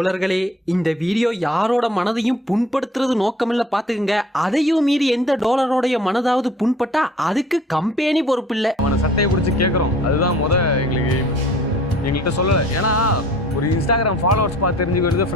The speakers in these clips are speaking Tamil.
தோழர்களே, இந்த வீடியோ யாரோட மனதையும் புண்படுத்துறது நோக்கமில்ல பாத்துக்குங்க. அதையும் மீறி எந்த டாலரோடைய மனதாவது புண்பட்டா அதுக்கு கம்பெனி பொறுப்பு இல்ல. அவனை சட்டையை பிடிச்சி கேட்குறோம், அதுதான் எங்கள்கிட்ட சொல்லலை. ஏன்னா ஒரு இன்ஸ்டாகிராம் ஃபாலோவர்ஸ் பார்த்து தெரிஞ்சுக்கிறது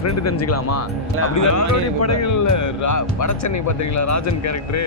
ஃப்ரெண்டு தெரிஞ்சுக்கலாமா? அப்படிதான் படங்கள்ல வட சென்னை பார்த்துருக்கீங்களா? ராஜன் கேரக்டரு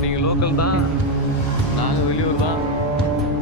நீங்கள் லோக்கல் தான், நாங்கள் வெளியூர் தான்,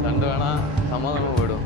சண்டை வேணாம், சமாதானமாக போயிடும்.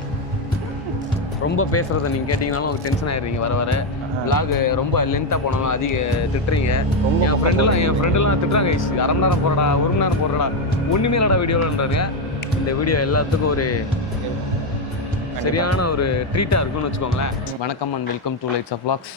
ரொம்ப பேசுகிறத நீங்கள் கேட்டிங்கனாலும் ஒரு டென்ஷன் ஆகிடுறீங்க. வர வர விளாக் ரொம்ப லென்த்தாக போனாலும் அதிக திட்டுறீங்க. என் ஃப்ரெண்டெல்லாம் திட்டுறாங்க, அரை மணி நேரம் போடுறடா, ஒரு மணி நேரம் போடுறடா, ஒன்றுமே இல்லடா வீடியோலன்றாங்க. இந்த வீடியோ எல்லாத்துக்கும் ஒரு சரியான ஒரு ட்ரீட்டாக இருக்குன்னு வச்சுக்கோங்களேன். வணக்கம் and welcome to lights of vlogs.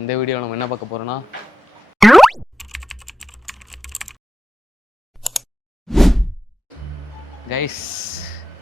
இந்த வீடியோவில் நம்ம என்ன பார்க்க போகிறோன்னா, கைஸ்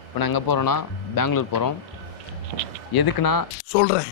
இப்போ நான் எங்கே போகிறோன்னா பெங்களூர் போகிறோம். எதுக்குன்னா சொல்றேன்,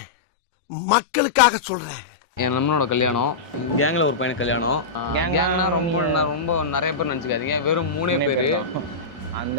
மக்களுக்காக சொல்றேன். என் நம்மளோட கல்யாணம், கேங்கில் ஒரு பையனுக்கு கல்யாணம். கேங்னா ரொம்ப நிறைய பேர் நினச்சிக்காதீங்க, வெறும் 3 பேர்.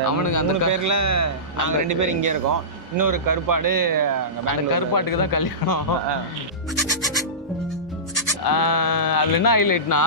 அவனுக்கு அந்த பேர்ல நாங்கள் 2 பேர் இங்கே இருக்கோம். இன்னொரு கருப்பாடு, அந்த கருப்பாட்டுக்கு தான் கல்யாணம். அதில் என்ன ஹைலைட்னா,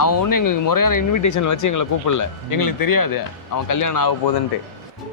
அவன் ஒன்றும் எங்களுக்கு முறையான இன்விடேஷன் வச்சு எங்களை கூப்பிடல. எங்களுக்கு தெரியாது அவன் கல்யாணம் ஆக போகுதுன்ட்டு.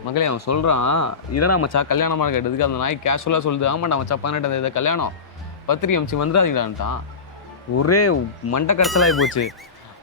மக்களே அவன் சொல்கிறான், இதடா மச்சா கல்யாணமாக கேட்டதுக்கு அந்த நாய் கேஷுவலாக சொல்லுது, ஆமாண்டா மச்சா 18ஆம் தேதி கல்யாணம், பத்திரிக்கை அமிச்சு வந்துடாதீங்கடான்ட்டான். ஒரே மண்டை கடைசலாகி போச்சு.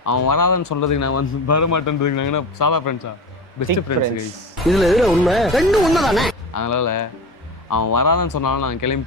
அவன் வராதன்னு சொல்கிறதுக்கு நான் வந்து வரமாட்டேன்றதுக்கு நாங்கள் சாதா ஃப்ரெண்ட்ஸா, பெஸ்ட் ஃப்ரெண்ட்ஸ். இதுல எது உண்மை? ரெண்டும் உண்மைதானே. அதனால் அவன் வராதன்னு சொன்னாலும் நாங்கள் கிளம்பி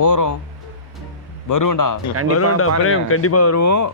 போகிறோம், வருவோம்டா, கண்டிப்பாக வருவோம்.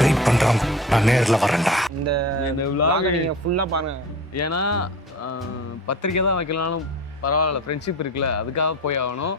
வெயிட் பண்றோம், நான் நேர்ல வரேன்டா. இந்த vlog நீங்க ஃபுல்லா பாருங்க. ஏன்னா பத்திரிக்கை தான் வைக்கலாம்னாலும் பரவாயில்ல, ஃப்ரெண்ட்ஷிப் இருக்குல்ல, அதுக்காக போய் ஆகணும்.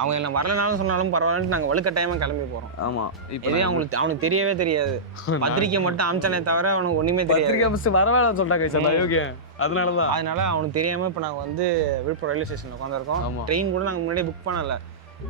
அவங்க என்ன வரலனாலும் சொன்னாலும் பரவாயில்ல, நாங்கள் வலுக்கட்டாயமா கிளம்பி போகிறோம். ஆமாம், இப்போ இதே அவனுக்கு தெரியவே தெரியாது. பத்திரிக்கை மட்டும் அமிச்சானே தவிர அவனுக்கு ஒன்றுமே தெரியாது. வரவேலை சொல்லிட்டாங்க, அதனால அவனுக்கு தெரியாமல் இப்போ நாங்கள் வந்து விழுப்புரம் ரயில்வே ஸ்டேஷனில் உட்காந்துருக்கோம். ட்ரெயின் கூட நாங்கள் முன்னாடியே புக் பண்ணல,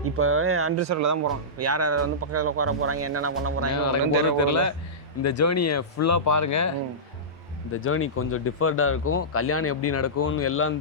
இப்போ அன்ரிசர்வ்ல தான் போகிறோம். யார் யார் வந்து பக்கத்தில் உட்கார போகிறாங்க, என்னென்ன பண்ண போகிறாங்க தெரியல. இந்த ஜேர்னியை ஃபுல்லாக பாருங்கள். இந்த ஜேர்னி கொஞ்சம் டிஃபரெண்டாக இருக்கும். கல்யாணம் எப்படி நடக்கும்னு எல்லாம்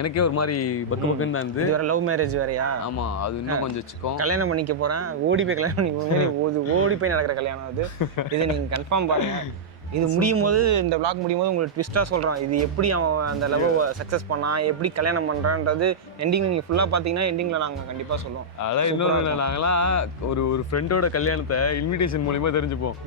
எனக்கே ஒரு மாதிரி பக்குன்னு தான் இருந்து. இது வேற லவ் மேரேஜ் வேறையா? ஆமாம், அது இன்னும் கொஞ்சம் வச்சுக்கோம். கல்யாணம் பண்ணிக்க போகிறேன், ஓடி போய் கல்யாணம் பண்ணிக்க ஓடி போய் நடக்கிற கல்யாணம் அது. இது நீங்கள் கன்ஃபார்ம் பாருங்க. இது முடியும் போது, இந்த vlog முடியும் போது உங்களுக்கு ட்விஸ்ட்டாக சொல்கிறான், இது எப்படி அவன் அந்த லவ் சக்ஸஸ் பண்ணான், எப்படி கல்யாணம் பண்ணுறான்றது எண்டிங் நீங்கள் ஃபுல்லாக பார்த்தீங்கன்னா எண்டிங்கில் நாங்கள் கண்டிப்பாக சொல்லுவோம். அதான் இன்னொன்று, நாங்களாம் ஒரு ஃப்ரெண்டோட கல்யாணத்தை இன்விடேஷன் மூலிமா தெரிஞ்சுப்போம்.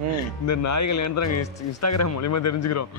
இந்த நாய் கல்யாணத்தை நாங்கள் இன்ஸ்டாகிராம் மூலிமா தெரிஞ்சுக்கிறோம்.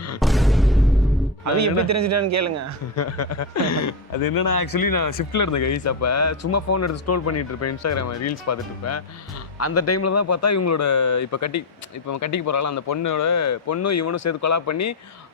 அது எப்படி தெரிஞ்சுட்டான்னு கேளுங்க. அது என்னன்னா, ஆக்சுவலி நான் ஷிஃப்ட்டில் இருந்தேன் கைஸ். அப்போ சும்மா ஃபோன் எடுத்து ஸ்டோல் பண்ணிட்டு இருப்பேன், இன்ஸ்டாகிராம் ரீல்ஸ் பார்த்துட்டு இருப்பேன். அந்த டைமில் தான் பார்த்தா இவங்களோட இப்போ கட்டிக்கு போகிறாள் அந்த பொண்ணும் இவனும் சேர்த்து கொலாப் பண்ணி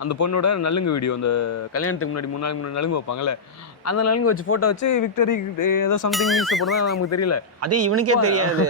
அந்த பொண்ணோட நலுங்கு வீடியோ, அந்த கல்யாணத்துக்கு முன்னாடி 3 நாளைக்கு முன்னாடி நலுங்கு வைப்பாங்கல்ல, அந்த நலுங்கு வச்சு ஃபோட்டோ வச்சு விக்டரி ஏதோ சம்திங் நியூஸில் போட்டதான் நமக்கு தெரியல. அதே இவனுக்கே தெரியாது,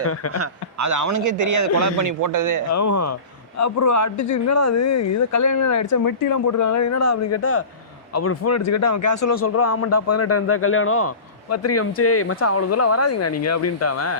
அது அவனுக்கே தெரியாது கொலாப் பண்ணி போட்டது. ஆமாம், அப்புறம் அடிச்சு என்னடா அது, இதை கல்யாணம் ஆகிடுச்சா, மெட்டிலாம் போட்டுருக்காங்களே என்னடா அப்படின்னு கேட்டால், அப்புறம் ஃபோன் அடிச்சு கேட்டால் அவன் கேஷுவலாக சொல்கிறான், ஆமாண்டா 18 இருந்தா கல்யாணம், பத்திரிக்கை அமிச்சு மச்சான் அவ்வளோ தூரம் வராதிங்கண்ணா நீங்கள் அப்படின்ட்டாவன்.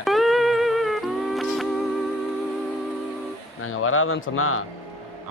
நாங்கள் வராதான்னு சொன்னால்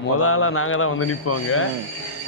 முதல்ல நாங்கள் தான் வந்து நிற்போங்க.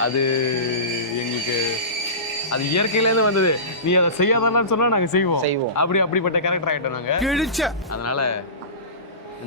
அது எங்களுக்கு அது இயற்கையிலேருந்து வந்தது. நீ அதை செய்யாதான்னு சொன்னால் நாங்கள் செய்வோம். அப்படிப்பட்ட கேரக்டர் ஆகிட்டோம் நாங்கள். அதனால்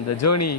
இந்த ஜேர்னி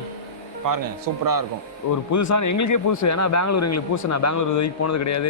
பாருங்க, சூப்பராக இருக்கும். ஒரு புதுசான, எங்களுக்கே புதுசு. ஏன்னா பெங்களூர் எங்களுக்கு புதுசு, நான் பெங்களூர் வரைக்கும் போனது கிடையாது.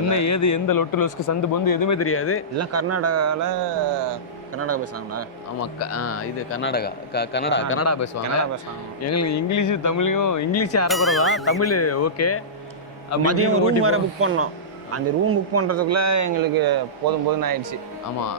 என்ன ஏது எந்த லொட்டு லொஸ்க்கு சந்து பந்து எதுவுமே தெரியாது. எல்லாம் கர்நாடகா பேசுவாங்களா? ஆமாம், இது கன்னடா பேசுவாங்க. எங்களுக்கு இங்கிலீஷு தமிழையும் இங்கிலீஷு அரைக்குறை தான், தமிழ் ஓகே. மதியம் ரூம் வேறு புக் பண்ணோம். அந்த ரூம் புக் பண்ணுறதுக்குள்ளே எங்களுக்கு போதும்னு ஆயிடுச்சு. ஆமாம்,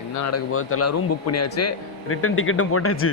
என்ன நடக்க போது தெரியல. ரூம் புக் பண்ணியாச்சு, ரிட்டன் டிக்கெட்டும் போட்டாச்சு.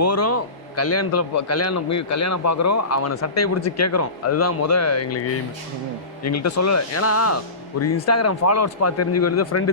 போகிறோம், கல்யாணம் பார்க்குறோம், அவனை சட்டையை பிடிச்சி கேட்குறோம். அதுதான் எங்களுக்கு எங்கள்கிட்ட சொல்லலை. ஏன்னா ஒரு இன்ஸ்டாகிராம் ஃபாலோவர்ஸ் பார்த்து தெரிஞ்சுக்கிறது ஃப்ரெண்டு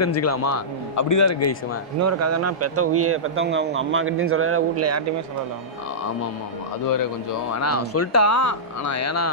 தெரிஞ்சுக்கலாமா? அப்படிதான் இருக்கு கைஸ். இன்னொரு கதைனா பெற்றவங்க அவங்க அம்மா கிட்டேயும் சொல்லலை, வீட்டில் யார்ட்டையுமே சொல்லலாம். ஆமாம், அது வரை கொஞ்சம். ஆனால் சொல்லிட்டான், ஆனால் ஏன்னா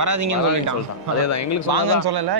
வராதிங்கன்னு சொல்லிட்டான். அதே தான் எங்களுக்கு சொல்லலை.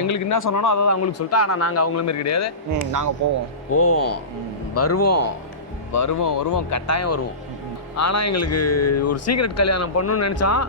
எங்களுக்கு என்ன சொன்னானோ அதை தான் அவங்களுக்கு சொல்லிட்டா. ஆனால் நாங்கள் அவங்கள மாரி கிடையாது. நாங்கள் போவோம், வருவோம், கட்டாயம் வருவோம். ஆனால் எங்களுக்கு ஒரு சீக்ரெட் கல்யாணம் பண்ணணும்னு நினச்சான்.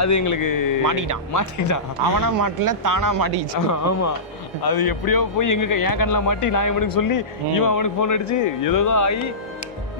அது எங்களுக்கு மாட்டிக்கிட்டான். அவனா மாட்டல, தானா மாட்டிக்கிச்சான். ஆமாம், அது எப்படியோ போய் என் கண்ணில் மாட்டி நான் இவனுக்கு சொல்லி இவன் அவனுக்கு ஃபோன் அடிச்சு ஏதோ ஆகி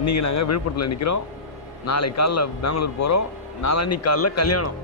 இன்னைக்கு நாங்கள் விழுப்புரத்தில் நிற்கிறோம். நாளைக்கு காலைல பெங்களூர் போகிறோம். நாளான்னைக்கு காலைல கல்யாணம்.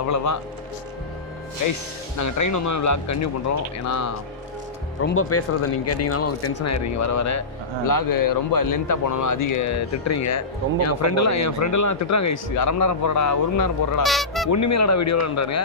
அவ்வளோதான் கைஸ். நாங்கள் ட்ரெயின் வந்தோம் விளாக் கண்டினியூ பண்ணுறோம். ஏன்னா ரொம்ப பேசுகிறத நீங்கள் கேட்டிங்கனாலும் ஒரு டென்ஷன் ஆகிடுறீங்க. வர விளாக் ரொம்ப லென்த்தாக போனோம், அதிக திட்டுறீங்க. ரொம்ப என் ஃப்ரெண்டெல்லாம் திட்டுறாங்க கைஸ். அரை மணி நேரம் போடுறடா, 1 மணி நேரம் போடுறடா, ஒன்றுமே இல்லடா வீடியோன்றாங்க.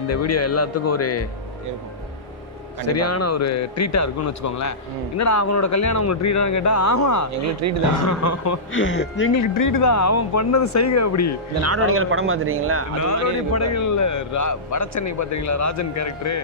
இந்த வீடியோ எல்லாத்துக்கும் ஒரு சரியான ஒரு ட்ரீட்டா இருக்கும்னு வச்சுக்கோங்களேன். என்னடா அவனோட கல்யாணம் உங்களுக்கு ட்ரீட்டான்னு கேட்டா, ஆமா எங்களுக்கு ட்ரீட் தான். எங்களுக்கு ட்ரீட் தான். அவன் பண்ணது செய்க. அப்படி இந்த நாடோடிகள் படம் பார்த்துருக்கீங்களா? நாடோடி படங்கள்ல வட சென்னை பாத்தீங்களா, ராஜன் கேரக்டர்.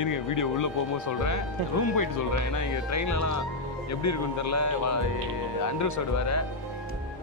இருங்க வீடியோ உள்ள போகும்போது சொல்றேன், ரூம் போயிட்டு சொல்றேன். ஏன்னா இங்க ட்ரெயின்லாம் எப்படி இருக்குன்னு தெரியல. அண்டர் சைடு வேற.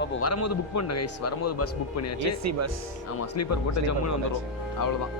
அப்போ வரும்போது புக் பண்ண கைஸ், வரும்போது பஸ் புக் பண்ணியாச்சு. AC bus. ஆமா, ஸ்லீப்பர் போட்டு ஜம்முன்னு வந்துடும். அவ்வளோதான்.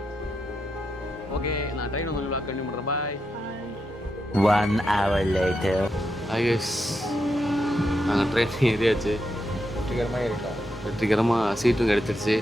ஓகே, நான் ட்ரெயின் வந்து விளாக் கண்டினியூ பண்ணுறேன். பாய். 1 hour later. ஐ கெஸ் நாங்கள் ட்ரெயின் ஏறியாச்சு. வெற்றிகரமாக சீட்டும் கிடச்சிருச்சு.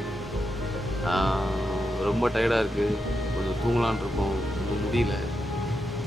ரொம்ப டயர்டாக இருக்குது. கொஞ்சம் தூங்கலான் இருக்கோம். ஒன்றும் முடியல.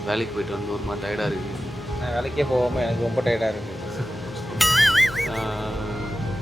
வேலைக்கு போயிட்டு வந்து ஒரு மாதிரி டயர்டாக இருக்குது. நான் வேலைக்கே போகாமல் எனக்கு ரொம்ப டயர்டாக இருக்குது.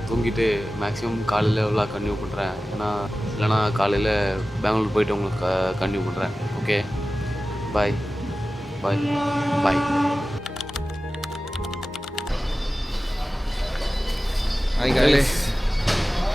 தூங்கிட்டு மேக்ஸிமம் காலையில் விளாக் கண்டினியூ பண்ணுறேன். ஏன்னா இல்லைனா காலையில் பெங்களூர் போயிட்டு உங்களுக்கு கண்டினியூ பண்ணுறேன். Okay, bye bye bye. Hi guys,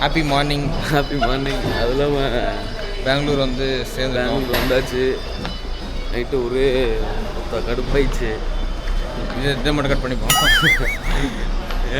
happy morning. Happy morning. அது இல்லாமல் பெங்களூர் வந்து பெங்களூர் வந்தாச்சு. நைட்டு ஒரே கடுப்பாயிடுச்சு. இதை மட்டும் கட் பண்ணிப்போம்.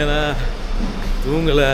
ஏன்னா தூங்கலை,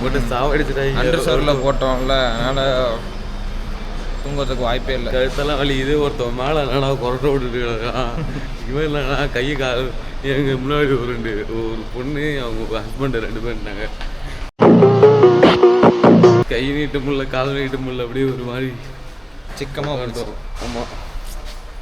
போட்டு சாவடிச்சுட்டாங்க. அண்டர் சர்வில் போட்டோம்ல, அதனால் தூங்குறதுக்கு வாய்ப்பே இல்லை. கழுத்தெல்லாம் வலி. இது ஒருத்தன் மேலே என்னடா கொரட்டை விட்டுட்டு இவன் இல்லைனா கையை கால். எங்கள் முன்னாடி ஒரு பொண்ணு அவங்க ஹஸ்பண்ட் 2 பேர் இருந்தாங்க. கை நீட்ட முடியல, கால் நீட்ட முடியல, அப்படியே ஒரு மாதிரி சிக்கமாக வந்துடும். ஆமாம்,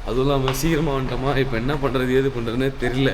அதுவும் இல்லாமல் சீக்கிரமாக வந்துட்டோமா. இப்போ என்ன பண்ணுறது ஏது பண்ணுறதுனே தெரியல.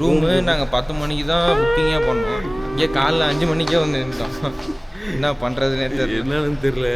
ரூமு நாங்கள் 10 மணிக்கு தான் புக்கிங்காக பண்ணோம். இங்கே காலைல 5 மணிக்கே வந்து நின்றோம். என்ன பண்ணுறதுனே தெரியல. என்னன்னு தெரியல.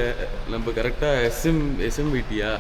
நம்ம கரெக்டாக எஸ்எம்பிடியா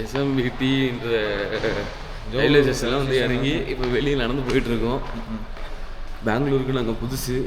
எஸ்எம்பிடின்ற ரயில்வே ஸ்டேஷன்லாம் வந்து இறங்கி இப்போ வெளியே நடந்து போயிட்டுருக்கோம். பெங்களூருக்கு நாங்கள் புதுசு.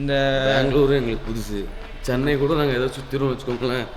இந்த பெங்களூரு எங்களுக்கு புதுசு. சென்னை கூட நாங்கள் ஏதோ சுற்றிடும் வச்சுக்கோங்களேன்.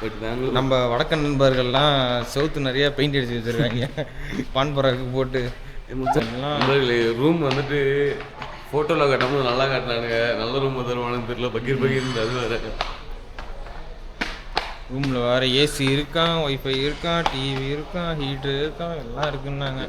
பட் பெங்களூர் நம்ம வடக்கு நண்பர்கள்லாம் சவுத்து நிறையா பெயிண்ட் அடிச்சு வச்சுருக்காங்க. பான்பராக்கு போட்டு ரூம் வந்துட்டு ஃபோட்டோவில் கட்டும்போது நல்லா காட்டினானுங்க. நல்ல ரூம் தருவானுன்னு தெரியல. பகீர் அது வேறு. ரூமில் வேறு ஏசி இருக்கான், ஒய்ஃபை இருக்கான், டிவி இருக்கான், ஹீட்ரு இருக்கான், எல்லாம் இருக்குன்னாங்க.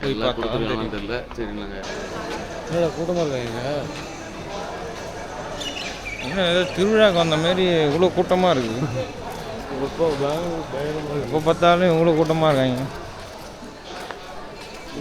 போய் பார்த்துருக்காங்கன்னு தெரியல. சரி, நாங்கள் கூட்டமாக இருக்காங்க. என்ன ஏதோ திருவிழாவுக்கு வந்த மாதிரி இவ்வளோ கூட்டமாக இருக்குது. எப்போ பார்த்தாலும் இவ்வளோ கூட்டமாக இருக்காங்க.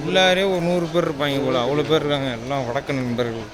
உள்ளாரே ஒரு 100 பேர் இருப்பாங்க போல, அவ்வளோ பேர் இருக்காங்க. எல்லாம் வடக்கு நண்பர்கள்.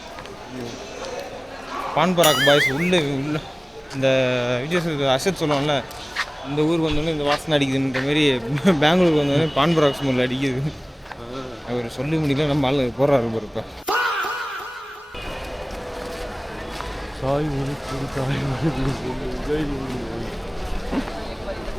பான்பராக் பாய்ஸ் உள்ள இந்த விஜய் அசத் சொல்லுவாங்கல்ல, இந்த ஊருக்கு வந்தோடனே இந்த வாசனை அடிக்குதுன்ற மாதிரி பெங்களூருக்கு வந்தோடனே பான்பராக் ஸ்மெல் அடிக்குது. அவர் சொல்லி முடியல, நம்ம ஆள் போடுறாரு இப்போ.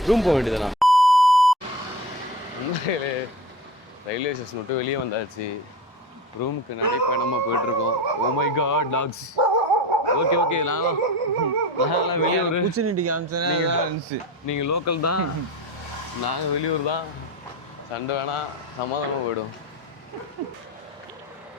ரூம் போக வேண்டியதுனா ரயில்வே ஸ்டேஷன் விட்டு வெளியே வந்தாச்சு. ரூமுக்கு நடைப்பயணமாக போயிட்டுருக்கோம். Oh my god dogs. Okay நான்லாம் வெளியூர் பூச்சினிட்டிக்கு இருந்துச்சு. நீங்கள் லோக்கல் தான், நாங்கள் வெளியூர் தான். சண்டை வேணாம், சமாதானமாக போய்டும்.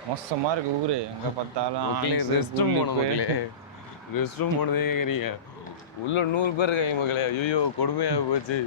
மோசமாக இருக்குது ஊர். எங்கே பார்த்தாலும் ரெஸ்ட் ரூம் போன மக்களே, ரெஸ்ட் ரூம் போனதே கேட்குறீங்க. உள்ள 100 பேர் இருக்காங்க மக்களே. ஐயோ கொடுமையாக போச்சு.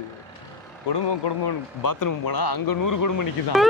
குடும்பம் பாத்ரூம் போனால் அங்கே 100 குடும்பம் நிற்கிதான்.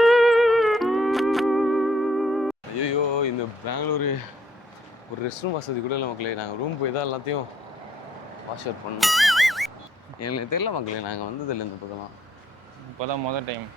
ஐயோ, இந்த பெங்களூரு ஒரு ரெஸ்ட் ரூம் வசதி கூட இல்லை மக்களே. நாங்கள் ரூம் போய் தான் எல்லாத்தையும் வாஷ் அவுட் பண்ணோம். எங்களுக்கு தெரியல மக்களே, நாங்கள் வந்ததில்லை இந்த பக்கம்லாம். இப்போ தான் மொதல் டைம்.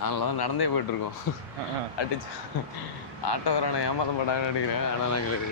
நாங்களாம் தான் நடந்தே போயிட்டுருக்கோம். அடிச்சு ஆட்டோ வரான ஏமாற்ற மாட்டாங்கன்னு நினைக்கிறேன். ஆனால் நாங்களுக்கு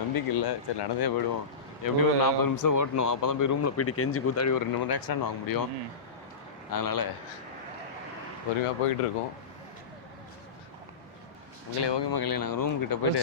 நம்பிக்கை இல்லை. சரி, நடந்தே போயிடுவோம். எப்படியும் ஒரு 40 நிமிஷம் ஓட்டணும். அப்போ தான் போய் ரூமில் போயிட்டு கெஞ்சி கூத்தாடி ஒரு 2 மணி நேரம் எக்ஸ்ட்ரா வாங்க முடியும். அதனால் பொறுமையாக போயிட்டுருக்கோம். மக்களே ஓகே மக்களே, நாங்கள் ரூம் கிட்ட போயிட்டு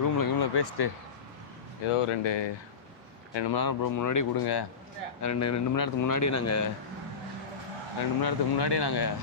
ரூமில் பேசிட்டு ஏதோ ரெண்டு மணி நேரம் முன்னாடி கொடுங்க. ரெண்டு மணி நேரத்துக்கு முன்னாடி நாங்கள்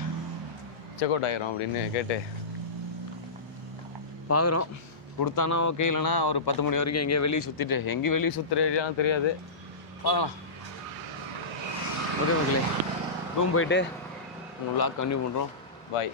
செக் அவுட் ஆகிறோம் அப்படின்னு கேட்டு பார்க்குறோம். கொடுத்தானா ஓகே, இல்லைனா ஒரு 10 மணி வரைக்கும் எங்கேயும் வெளியே சுற்றுற ஏரியாலாம் தெரியாது, பார்க்கலாம். ஓகே மக்களே, ரூம் போயிட்டு உங்கள் vlog கன்டினியூ பண்ணுறோம். பாய்.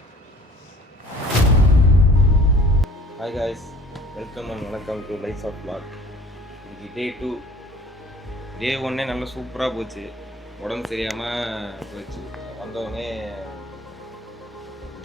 ஹாய் காய்ஸ், வெல்கம் அண்ட் வணக்கம் டு லைஃப் ஆஃப் vlog. இன்னைக்கு டே 2. டே 1 நல்லா சூப்பராக போச்சு. உடம்பு சரியாமல் போயிடுச்சு. வந்தவொடனே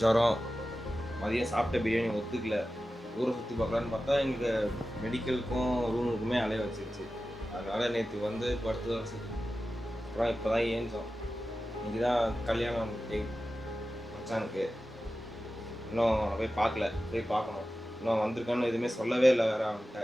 ஜுரம், மதியம் சாப்பிட்ட பிரியாணி ஒத்துக்கல. ஊரை சுற்றி பார்க்கலான்னு பார்த்தா எங்களுக்கு மெடிக்கலுக்கும் ரூமுக்குமே அலைய வச்சிருச்சு. அதனால் நேற்று வந்து படுத்து தான் சரி. அப்புறம் இப்போ தான் ஏஞ்சோம். இன்றைக்கி தான் கல்யாணம் டே மச்சானுக்கு. இன்னும் போய் பார்க்கணும். இன்னும் வந்திருக்கான்னு எதுவுமே சொல்லவே இல்லை வேறு அவன்கிட்ட.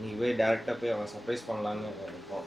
நீங்கள் போய் டேரெக்டாக போய் அவன் சர்ப்ரைஸ் பண்ணலான்னு இருக்கோம்.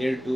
7 to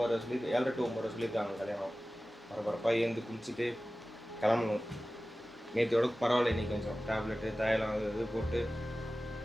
9 சொல்லியிருக்காங்க கல்யாணம். பரபரப்பாக ஏந்து குளிச்சுட்டு கிளம்பணும். நேற்றோட பரவாயில்ல, இன்றைக்கி கொஞ்சம் டேப்லெட்டு தைலம் இது போட்டு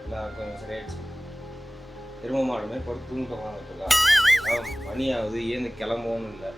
எல்லாம் கொஞ்சம் சரியாயிடுச்சு. திரும்ப மாடுமே படுத்து தூங்கிட்டு உட்காந்துட்டுருக்கா. மணி ஆகுது, ஏந்து கிளம்பவும் இல்லை.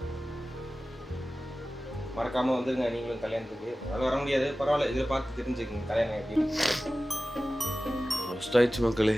மறக்காமல் வந்துருங்க நீங்களும் கல்யாணத்துக்கு. அதனால் வர முடியாது, பரவாயில்ல, இதில் பார்த்து தெரிஞ்சுக்கங்க கல்யாணம் எப்படி. ஃபஸ்ட் ஆயிடுச்சு மக்களே.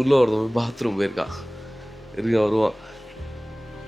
உள்ளே ஒருத்தவங்க பாத்ரூம் போயிருக்கான். வருவான்.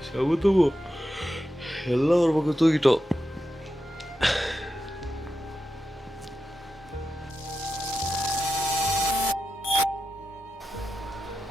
செவத்துவோம் எல்லாம் ஒரு பக்கம் தூக்கிட்டோம்.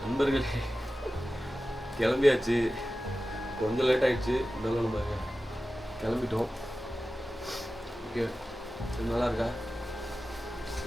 நண்பர்களே, கிளம்பியாச்சு. கொஞ்சம் லேட் ஆகிடுச்சு, இருந்தாலும் நம்ம கிளம்பிட்டோம். ஓகே, நல்லா இருக்கா?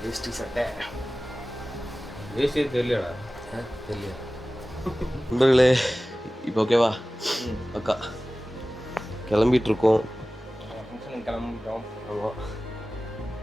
வேஷ்டி சட்டை வேஸ்டே தெரியலடா. தெரியல. நண்பர்களே, இப்போ ஓகேவா? அக்கா கிளம்பிட்டு இருக்கோம். ஃபங்க்ஷனுக்கு கிளம்பிட்டோம். ஆமாம்,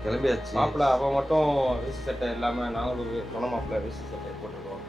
கிளம்பியாச்சு. மாப்பிள்ளை அவன் மட்டும் வேஷ்டி சட்டை இல்லாமல் நாங்களும் ஒரு தொலை மாப்பிள்ளை வேஷ்டி சட்டை போட்டிருக்கோம்.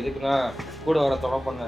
எதுக்குன்னா கூட வர தொலை பண்ண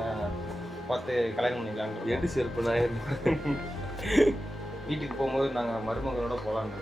பார்த்து கல்யாணம் பண்ணிக்கலான்னு. எடு செருப்பு நான் வீட்டுக்கு போகும்போது நாங்கள் மருமகளோட போகலான்னு.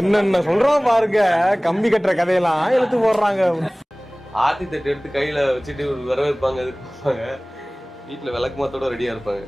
என்னென்ன சொல்றோம் பாருங்க, கம்பி கட்டுற கதையெல்லாம் எடுத்து போடுறாங்க. ஆத்தி தட்டு எடுத்து கையில் வச்சுட்டு வரவேற்பாங்க. அது பார்ப்பாங்க. வீட்டில் விளக்கு மாத்தோட ரெடியாக இருப்பாங்க.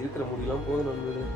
இருக்கிற முடியெல்லாம் போதும் நண்பர்களே.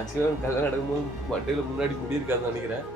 ஆக்சுவலாக கல்யாணம் நடக்கும்போது மட்டையில் முன்னாடி முடி இருக்காதுன்னு நினைக்கிறேன்.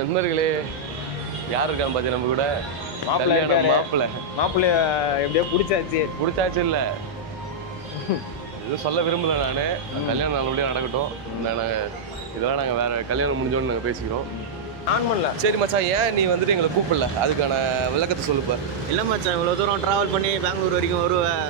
நண்பர்களே, யார் இருக்கான்னு பார்த்து நம்ம கூட மாப்பிள்ளைய எப்படியோ பிடிச்சாச்சு இல்லை எதுவும் சொல்ல விரும்பல. நான் கல்யாணம் நல்லபடியாக நடக்கட்டும். இதெல்லாம் நாங்கள் வேற கல்யாணம் முடிஞ்சோன்னு நாங்கள் பேசிக்கிறோம். ஆன் பண்ணல. சரி மச்சான், ஏன் நீ வந்துட்டு எங்களை கூப்பிடல? அதுக்கான விளக்கத்தை சொல்லுப்பா. இல்லை மச்சான், இவ்வளோ தூரம் ட்ராவல் பண்ணி பெங்களூர் வரைக்கும் வருவேன்,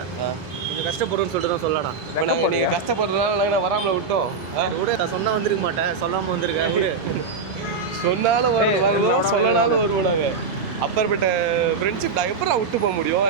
கொஞ்சம் கஷ்டப்படுறோன்னு சொல்லிட்டு தான் சொல்லலாம். நீங்கள் கஷ்டப்படுறதுனால நாங்கள் வராமல விட்டோம். விட நான் சொன்னால் வந்திருக்க மாட்டேன், சொல்லாமல் வந்திருக்கேன். விடு, சொன்னாலும் வருவோம், சொல்லனாலும் வருவோம். நாங்கள் அப்பேற்பட்ட ஃப்ரெண்ட்ஷிப் நான் எப்போ விட்டு போக முடியும்?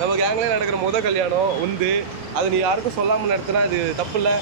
நம்ம கேங்லேயே நடக்கிற கல்யாணம் வந்து அது நீ யாருக்கும் சொல்லாமல் நடத்தினா அது தப்பு இல்லை.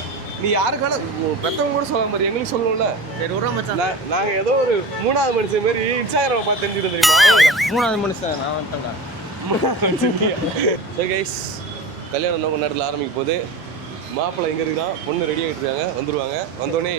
நீ யாருக்கான பெற்றவங்க கூட சொல்ல மாதிரி எங்களுக்கு சொல்லணும்ல. சரி விட்றோம் மச்சான். நாங்கள் ஏதோ ஒரு 3வது மனுஷன் மாரி இன்ஸ்டாகிராமை பார்த்து தெரிஞ்சுட்டு தெரியுமா? 3வது மனுஷன் நான் வந்துட்டேங்க. சரி கைஸ், கல்யாணம் இன்னும் கொஞ்ச நேரத்தில் ஆரம்பிக்க போகுது. மாப்பிள்ளை எங்கே இருக்கான், பொண்ணு ரெடி ஆகிட்டு இருக்காங்க, வந்துருவாங்க. வந்தோடனே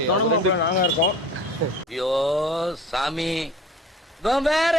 நாங்கள் இருக்கோம். ஐயோ சாமி, வேற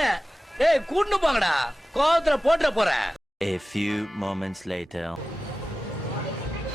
கூட்டு போங்கடா, கோவத்துல போட்டுற போறேன். A few moments later.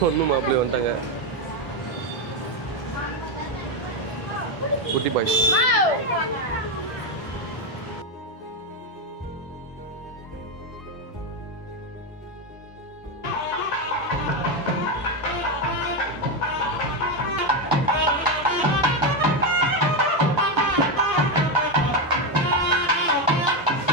பொண்ணு மாப்பிள்ளை வந்துட்டாங்க. குட்டி பாய்ஸ்.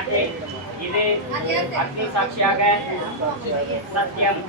மாட்டேன் இது அக்னி சாட்சியாக சத்தியம்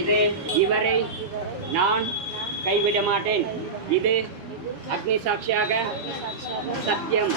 இது இவரை நான் கைவிட மாட்டேன் இது அக்னி சாட்சியாக சத்தியம்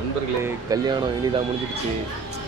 நண்பர்களே, கல்யாணம் இனிதான் முடிஞ்சிடுச்சு.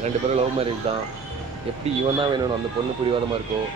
2 பேரும் லவ் மேரேஜ் தான். எப்படி இவன் தான் வேணும் அந்த பொண்ணு பிடிவாதமாக இருக்கும்,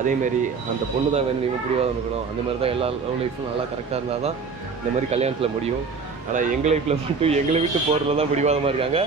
அதேமாரி அந்த பொண்ணு தான் வேணும் இவன் பிடிவாதம் இருக்கணும். அந்த மாதிரி தான் எல்லா லவ் லைஃப்பும் நல்லா கரெக்டாக இருந்தால் தான் இந்த மாதிரி கல்யாணத்தில் முடியும். ஆனால் எங்கள் லைஃப்பில் மட்டும் எங்களை விட்டு போகிறதுல தான் பிடிவாதமாக இருக்காங்க.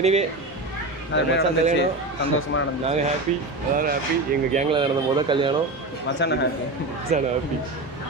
எனிவே கல்யாணம் சந்தோஷமா நடந்து நாங்கள் ஹாப்பி, எல்லோரும் ஹாப்பி. எங்கள் கேங்கில் நடந்த முதல் கல்யாணம். மச்சான ஹாப்பி. ஹாப்பி.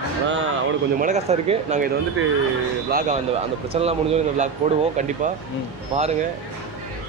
ஆனால் அவனுக்கு கொஞ்சம் மன கஷ்டம் இருக்குது. நாங்கள் இதை வந்துட்டு விளாக் அந்த பிரச்சனைலாம் முடிஞ்சோம் இந்த விளாக் போடுவோம். கண்டிப்பாக பாருங்கள்,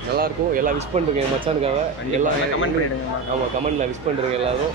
நல்லாயிருக்கும். எல்லாம் விஷ் பண்ணுறேங்க என் மச்சானுக்காக. எல்லாம் கமெண்ட் பண்ணிடுங்க. ஆமாம், கமெண்டில் விஷ் பண்ணுறேங்க எல்லாரும்.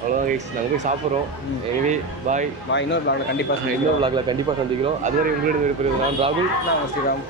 அவ்வளோதான் கைஸ், நாங்கள் போய் சாப்பிட்றோம். எனிவே பாய். இன்னொரு விளாக்ல கண்டிப்பாக இன்னொரு விளாக்ல கண்டிப்பாக சந்திக்கிறோம். அதுவரை உங்களிடம் விருப்பம் நான் ராகுல். ஸ்ரீராம்.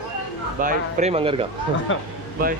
பாய். பிரேம் அங்கே இருக்கான். பாய்.